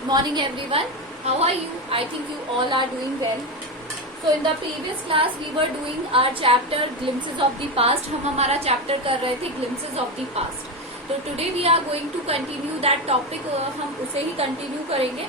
Good morning everyone. How are you? I think you all are doing well. So in the previous class we were doing our chapter Glimpses of the Past. हम हमारा chapter कर रहे थे Glimpses of the Past. तो today we are going to continue that topic. हम उसे ही continue करेंगे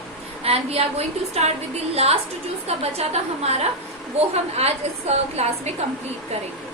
and we are going to start with the last जो उसका बचा था हमारा, वो हम आज इस क्लास में complete करेंगे.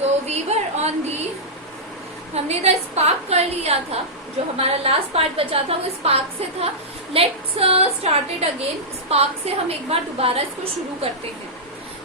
तो we were on the, हमने द स्पार्क कर लिया था. जो हमारा लास्ट पार्ट बचा था वो स्पार्क से था. Let's started again. स्पार्क से हम एक बार दोबारा इसको शुरू करते हैं.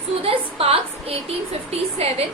सो द स्पार्क्स 1857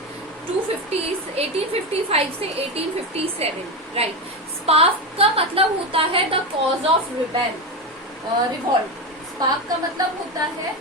टू 1855 से 1857, राइट. स्पार्क का मतलब होता है the cause of revolt. Spark का मतलब होता है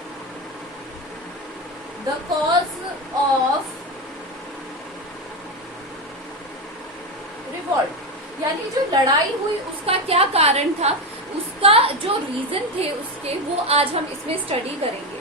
द कॉज ऑफ रिवॉल्ट, यानी जो लड़ाई हुई उसका क्या कारण था, उसका जो रीजन थे उसके, वो आज हम इसमें स्टडी करेंगे.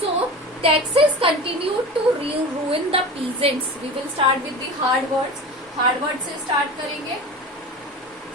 So taxes continue to ruin the peasants. We will start with the hard words. Hard word से स्टार्ट करेंगे.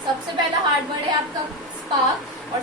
सबसे पहला हार्ड वर्ड है आपका स्पार्क और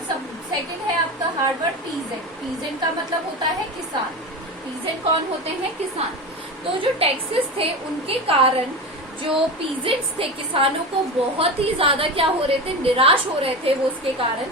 सेकंड है आपका हार्ड वर्ड पीजेंट. पीजेंट का मतलब होता है किसान. पीजेंट कौन होते हैं? किसान. तो जो टैक्सेस थे उनके कारण जो पीजेंट्स थे, किसानों को बहुत ही ज्यादा क्या हो रहे थे, निराश हो रहे थे वो उसके कारण.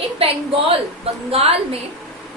इन बंगाल में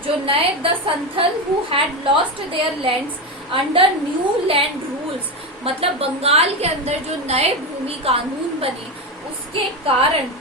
जो नए the Santhal who had lost their lands under new land rules, मतलब बंगाल के अंदर जो नए भूमि कानून बने उसके कारण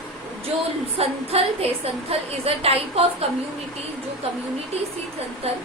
जो संथल थे, Santhal is a type of community, जो कम्युनिटी थी संथल,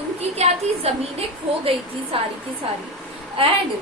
उनकी क्या थी, जमीनें खो गई थी सारी की सारी. And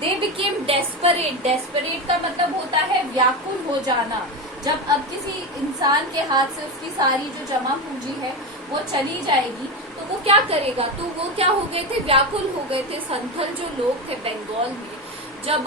they became desperate. Desperate का मतलब होता है व्याकुल हो जाना. जब अब किसी इंसान के हाथ से उसकी सारी जो जमा पूंजी है वो चली जाएगी तो वो क्या करेगा, तो वो क्या हो गए थे, व्याकुल हो गए थे. संथल जो लोग थे बंगाल में, जब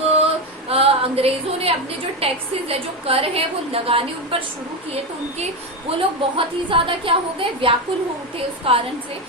अंग्रेजों ने अपने जो टैक्सेस है, जो कर है, वो लगाने उन पर शुरू किए तो उनके वो लोग बहुत ही ज्यादा क्या हो गए, व्याकुल हो उठे उस कारण से.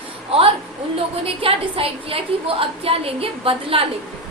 और उन लोगों ने क्या डिसाइड किया कि वो अब क्या लेंगे, बदला लेंगे.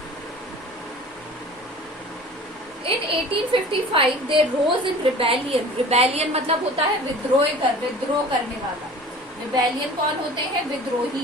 In 1855 they rose in rebellion. Rebellion मतलब होता है विद्रोह करने वाला. Rebellion कौन होते हैं? विद्रोही.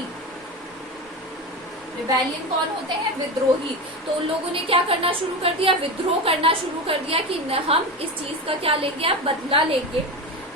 Rebellion कौन होते हैं? विद्रोही. तो उन लोगों ने क्या करना शुरू कर दिया, विद्रोह करना शुरू कर दिया कि हम इस चीज का क्या लेंगे, अब बदला लेंगे.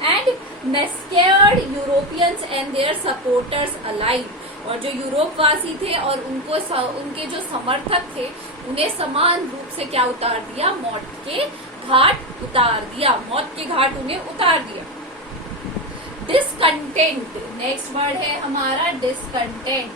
And massacred Europeans and their supporters alike. और जो यूरोप वासी थे और उनके जो समर्थक थे उन्हें समान रूप से क्या उतार दिया, मौत के घाट उतार दिया. मौत के घाट उन्हें उतार दिया. डिसकंटेंट, नेक्स्ट वर्ड है हमारा डिसकंटेंट.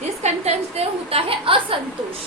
डिसकंटेंट होता है असंतोष,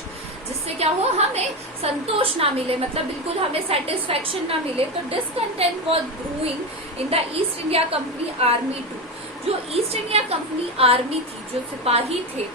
जिससे क्या हो, हमें संतोष ना मिले, मतलब बिल्कुल हमें सेटिस्फेक्शन ना मिले. तो discontent was brewing in the East India Company army too. जो ईस्ट इंडिया कंपनी आर्मी थी, जो सिपाही थे,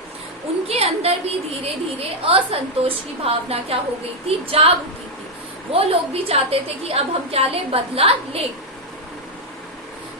उनके अंदर भी धीरे धीरे असंतोष की भावना क्या हो गई थी, जाग उठी थी. वो लोग भी चाहते थे कि अब हम क्या ले, बदला ले.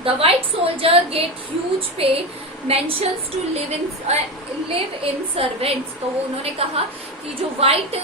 The white soldier get huge pay mansions to live in servants. तो वो उन्होंने कहा कि जो व्हाइट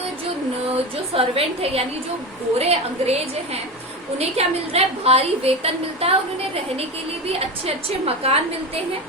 जो सर्वेंट है, यानी जो गोरे अंग्रेज हैं, उन्हें क्या मिल रहा है, भारी वेतन मिलता है. उन्हें रहने के लिए भी अच्छे अच्छे मकान मिलते हैं.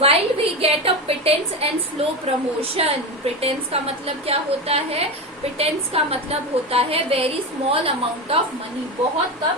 While we get a pittance and slow promotion. Pittance का मतलब क्या होता है, पिटेंस का मतलब होता है very small amount of money, बहुत कम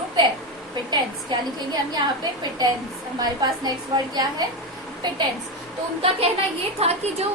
रुपए. पिटेंस क्या लिखेंगे हम यहाँ पे, पिटेंस. हमारे पास नेक्स्ट वर्ड क्या है, पिटेंस. तो उनका कहना ये था कि जो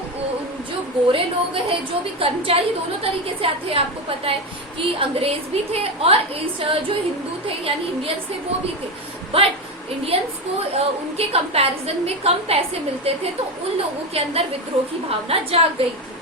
गोरे लोग हैं, जो भी कर्मचारी, दोनों तरीके से आते हैं, आपको पता है कि अंग्रेज भी थे और जो हिंदू थे यानी इंडियंस थे वो भी थे. बट इंडियंस को उनके कंपैरिजन में कम पैसे मिलते थे, तो उन लोगों के अंदर विद्रोह की भावना जाग गई थी.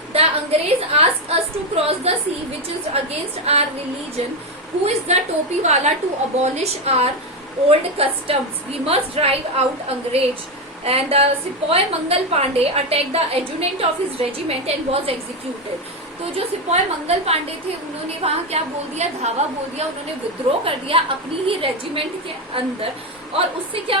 द अंग्रेज asked us to cross the sea which is against our religion. Who is the टोपी वाला to abolish our old customs. We must drive out Angrez. And Sepoy Mangal Pandey attacked the adjutant of his regiment and was executed. तो जो सिपाही मंगल पांडे थे उन्होंने वहां क्या बोल दिया, धावा बोल दिया. उन्होंने विद्रोह कर दिया अपनी ही रेजिमेंट के अंदर. और उससे क्या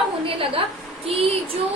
होने लगा कि जो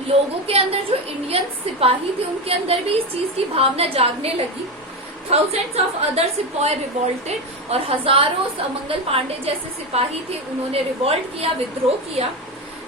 लोगों के अंदर, जो इंडियन सिपाही थे उनके अंदर भी इस चीज की भावना जागने लगी। थाउजेंड्स ऑफ अदर सिपाही रिवोल्टेड, और हजारों मंगल पांडे जैसे सिपाही थे, उन्होंने रिवोल्ट किया, विद्रोह किया।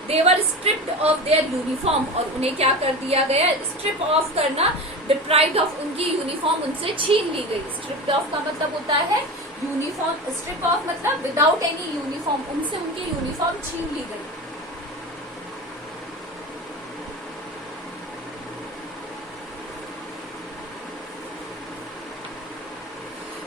दे वर स्ट्रिप्ड ऑफ देयर यूनिफॉर्म, और उन्हें क्या कर दिया गया, स्ट्रिप ऑफ करना, डिप्राइव्ड ऑफ, उनकी यूनिफॉर्म उनसे छीन ली गई। स्ट्रिप्ड ऑफ का मतलब होता है यूनिफॉर्म, स्ट्रिप ऑफ मतलब विदाउट एनी यूनिफॉर्म, उनसे उनकी यूनिफॉर्म छीन ली गई।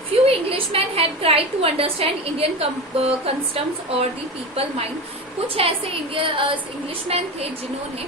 Few Englishmen had tried to understand Indian customs or the people mind. कुछ ऐसे इंग्लिशमैन थे जिन्होंने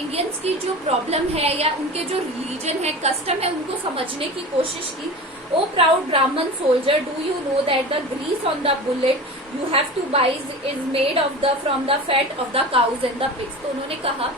इंडियंस की जो प्रॉब्लम है या उनके जो रिलीजन है, कस्टम है, उनको समझने की कोशिश की। O proud Brahmin soldier, do you know that the grease on the bullet you have to bite is made of the from the fat of the cows and the pigs. तो उन्होंने कहा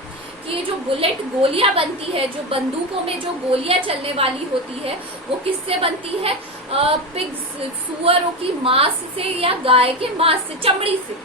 कि ये जो बुलेट गोलियां बनती है, जो बंदूकों में जो गोलियां चलने वाली होती है, वो किससे बनती है, पिग्स, सुअरों की मांस से या गाय के मांस से, चमड़ी से।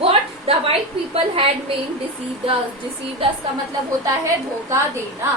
What the white people had been deceived us. Deceived us का मतलब होता है धोखा देना।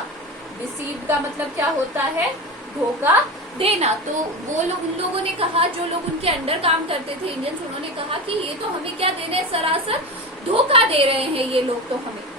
Deceived का मतलब क्या होता है, धोखा देना। तो वो लोग, उन लोगों ने कहा, जो लोग उनके अंडर काम करते थे इंडियंस, उन्होंने कहा कि ये तो हमें क्या दे रहे हैं, सरासर धोखा दे रहे हैं ये लोग तो हमें।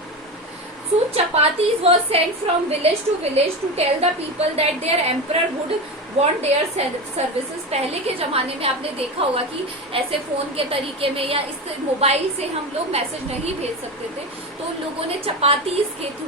So chapatis was sent from village to village to tell the people that their emperor would want their services. पहले के जमाने में आपने देखा होगा कि ऐसे फोन के तरीके में या इस मोबाइल से हम लोग मैसेज नहीं भेज सकते थे, तो उन लोगों ने चपातीस के थ्रू,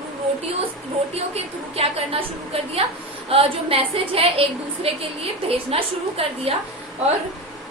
रोटियों के थ्रू क्या करना शुरू कर दिया, जो मैसेज है एक दूसरे के लिए भेजना शुरू कर दिया। और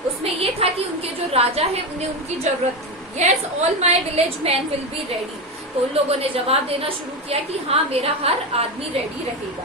उसमें ये था कि उनके जो राजा है उन्हें उनकी जरूरत थी। Yes, all my village men will be ready. तो उन लोगों ने जवाब देना शुरू किया कि हाँ, मेरा हर आदमी रेडी रहेगा।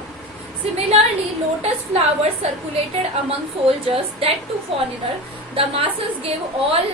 Similarly, lotus flowers circulated among soldiers, that to foreigner. The masses gave all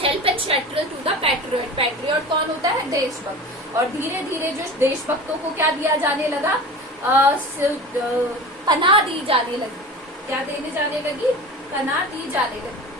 help and shelter to the patriot. Patriot कौन होता है, देशभक्त। और धीरे धीरे जो देशभक्तों को क्या दिया जाने लगा, पनाह दी जाने लगी। क्या देने जाने लगी, पनाह दी जाने लगी।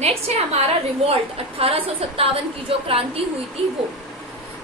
नेक्स्ट है हमारा रिवॉल्ट, 1857 की जो क्रांति हुई थी वो।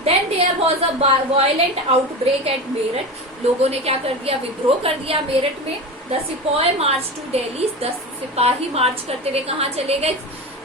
Then there was a violent outbreak at Meerut. लोगों ने क्या कर दिया, विद्रोह कर दिया मेरठ में। द सिपाही मार्च टू दिल्ली। 10 सिपाही मार्च करते हुए कहाँ चले गए,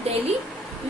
Delhi.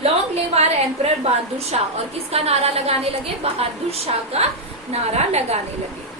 Long live our emperor Bahadur Shah. और किसका नारा लगाने लगे, बहादुर शाह का नारा लगाने लगे।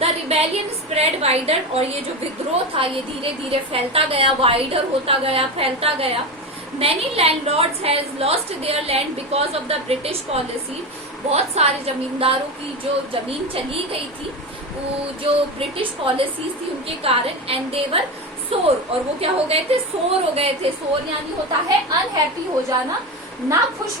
The rebellion spread wider. और ये जो विद्रोह था ये धीरे धीरे फैलता गया, वाइडर होता गया, फैलता गया। Many landlords has lost their land because of the British policy. बहुत सारे जमींदारों की जो जमीन चली गई थी, वो जो ब्रिटिश पॉलिसीज थी उनके कारण। एंड देवर सोर, और वो क्या हो गए थे, सोर हो गए थे। सोर यानी होता है अनहैप्पी हो जाना, ना खुश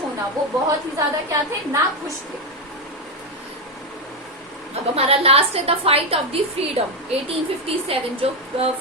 होना। वो बहुत ही ज्यादा क्या थे, ना खुश थे। अब हमारा लास्ट है the fight of the freedom, 1857, जो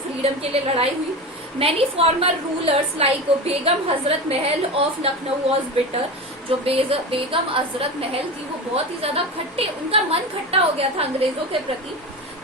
फ्रीडम के लिए लड़ाई हुई। Many farmer rulers like Begum Hazrat Mahal of Lucknow was bitter. जो बेगम हजरत महल थी वो बहुत ही ज्यादा खट्टे, उनका मन खट्टा हो गया था अंग्रेजों के प्रति।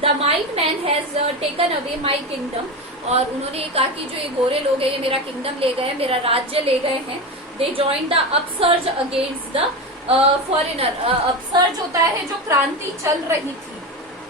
The might man has taken away my kingdom. और उन्होंने ये कहा कि जो ये गोरे लोग हैं ये मेरा किंगडम ले गए, मेरा राज्य ले गए हैं। They join the upsurge against the foreigner. Upsurge होता है जो क्रांति चल रही थी।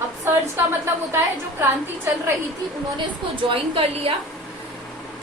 अपसर्ज का मतलब होता है जो क्रांति चल रही थी, उन्होंने उसको ज्वाइन कर लिया।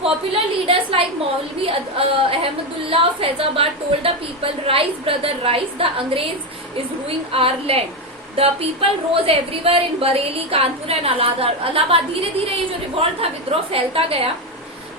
Popular leaders like Maulvi Ahmadullah Faizabad told the people, rise brother rise, the Angrez is ruining our land. The people rose everywhere in Bareilly, Kanpur and Allahabad. धीरे धीरे ये जो रिवॉल्ट था, विद्रोह फैलता गया।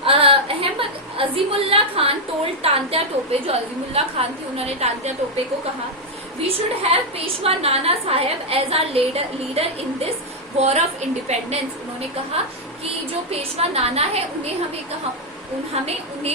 अहमद अजीमुल्ला खान टोल्ड तांत्या टोपे, जो अजीमुल्ला खान थी उन्होंने तांत्या टोपे को कहा, we should have Peshwa Nana Sahib as our leader in this war of independence. उन्होंने कहा कि जो पेशवा नाना है उन्हें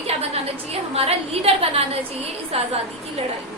क्या बनाना चाहिए, हमारा लीडर बनाना चाहिए इस आजादी की लड़ाई में।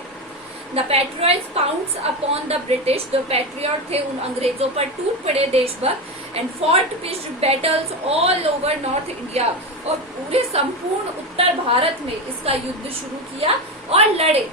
The patriots pounds upon the British. जो पैट्रियट थे उन अंग्रेजों पर टूट पड़े देश भर। And fought pitched battles all over north India. और पूरे संपूर्ण उत्तर भारत में इसका युद्ध शुरू किया और लड़े।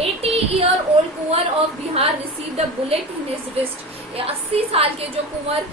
80-year-old Kunwar of Bihar received a bullet in his wrist. 80 साल के जो कुंवर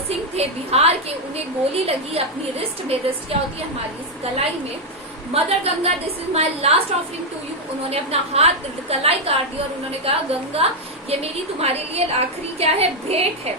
सिंह थे बिहार के, उन्हें गोली लगी अपनी रिस्ट में। रिस्ट क्या होती है हमारी इस कलाई में। Mother Ganga, this is my last offering to you. उन्होंने अपना हाथ कलाई काट दिया और उन्होंने कहा गंगा ये मेरी तुम्हारे लिए आखिरी क्या है, भेंट है।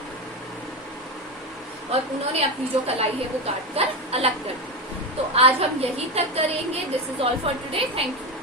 और उन्होंने अपनी जो कलाई है वो काट कर अलग कर दी। तो आज हम यही तक करेंगे। This is all for today. Thank you.